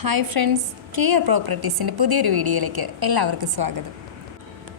Hi friends, care പ്രോപ്പർട്ടീസിൻ്റെ പുതിയൊരു വീഡിയോയിലേക്ക് എല്ലാവർക്കും സ്വാഗതം.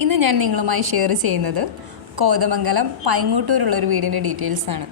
ഇന്ന് ഞാൻ നിങ്ങളുമായി ഷെയർ ചെയ്യുന്നത് കോതമംഗലം പൈങ്ങോട്ടൂരുള്ളൊരു വീടിൻ്റെ ഡീറ്റെയിൽസാണ്.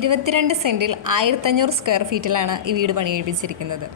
22 സെൻറ്റിൽ 1500 സ്ക്വയർ ഫീറ്റിലാണ് ഈ വീട് പണികഴിപ്പിച്ചിരിക്കുന്നത്.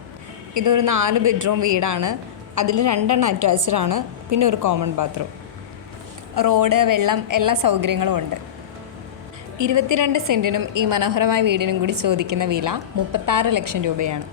ഇതൊരു 4 ബെഡ്റൂം വീടാണ്. അതിൽ 2 അറ്റാച്ച്ഡ് ആണ്, പിന്നെ ഒരു കോമൺ ബാത്റൂം. റോഡ്, വെള്ളം, എല്ലാ സൗകര്യങ്ങളും ഉണ്ട്. 22 സെൻറ്റിനും ഈ മനോഹരമായ വീടിനും കൂടി ചോദിക്കുന്ന വില 36 ലക്ഷം രൂപയാണ്.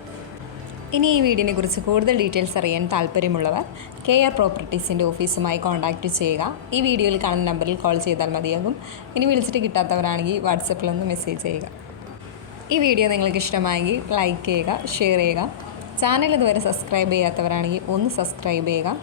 ഇനി ഈ വീടിനെ കുറിച്ച് കൂടുതൽ ഡീറ്റെയിൽസ് അറിയാൻ താല്പര്യമുള്ളവർ കെയർ പ്രോപ്പർട്ടീസിൻ്റെ ഓഫീസുമായി കോൺടാക്റ്റ് ചെയ്യുക. ഈ വീഡിയോയിൽ കാണുന്ന നമ്പറിൽ കോൾ ചെയ്താൽ മതിയാകും. ഇനി വിളിച്ചിട്ട് കിട്ടാത്തവരാണെങ്കിൽ വാട്സപ്പിലൊന്ന് മെസ്സേജ് ചെയ്യുക. ഈ വീഡിയോ നിങ്ങൾക്ക് ഇഷ്ടമായെങ്കിൽ ലൈക്ക് ചെയ്യുക, ഷെയർ ചെയ്യുക. ചാനൽ ഇതുവരെ സബ്സ്ക്രൈബ് ചെയ്യാത്തവരാണെങ്കിൽ ഒന്ന് സബ്സ്ക്രൈബ് ചെയ്യുക.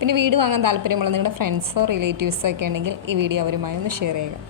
പിന്നെ വീട് വാങ്ങാൻ താല്പര്യമുള്ള നിങ്ങളുടെ ഫ്രണ്ട്സോ റിലേറ്റീവ്സോ ഒക്കെ ഉണ്ടെങ്കിൽ ഈ വീഡിയോ അവരുമായി ഒന്ന് ഷെയർ ചെയ്യുക.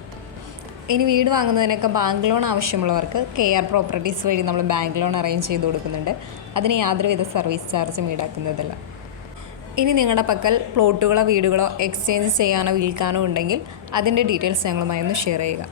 ഇനി വീട് വാങ്ങുന്നതിനൊക്കെ ബാങ്ക് ലോൺ ആവശ്യമുള്ളവർക്ക് കെയർ പ്രോപ്പർട്ടീസ് വഴി നമ്മൾ ബാങ്ക് ലോൺ അറേഞ്ച് ചെയ്ത് കൊടുക്കുന്നുണ്ട്. അതിന് യാതൊരുവിധ സർവീസ് ചാർജും ഈടാക്കുന്നതല്ല. ഇനി നിങ്ങളുടെ പക്കൽ പ്ലോട്ടുകളോ വീടുകളോ എക്സ്ചേഞ്ച് ചെയ്യാനോ വിൽക്കാനോ ഉണ്ടെങ്കിൽ അതിൻ്റെ ഡീറ്റെയിൽസ് ഞങ്ങളുമായി ഒന്ന് ഷെയർ ചെയ്യുക.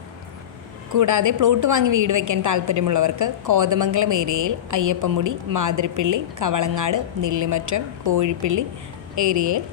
കൂടാതെ പ്ലോട്ട് വാങ്ങി വീട് വയ്ക്കാൻ താല്പര്യമുള്ളവർക്ക് കോതമംഗലം ഏരിയയിൽ അയ്യപ്പമുടി, മാതിരപ്പള്ളി, കവളങ്ങാട്, നെല്ലിമറ്റം, കോഴിപ്പള്ളി ഏരിയയിൽ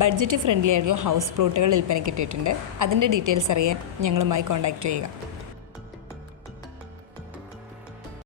ബഡ്ജറ്റ് ഫ്രണ്ട്ലി ആയിട്ടുള്ള ഹൗസ് പ്ലോട്ടുകൾ വിൽപ്പനയ്ക്ക് ഇട്ടിട്ടുണ്ട്. അതിൻ്റെ ഡീറ്റെയിൽസ് അറിയാൻ ഞങ്ങളുമായി കോൺടാക്റ്റ് ചെയ്യുക.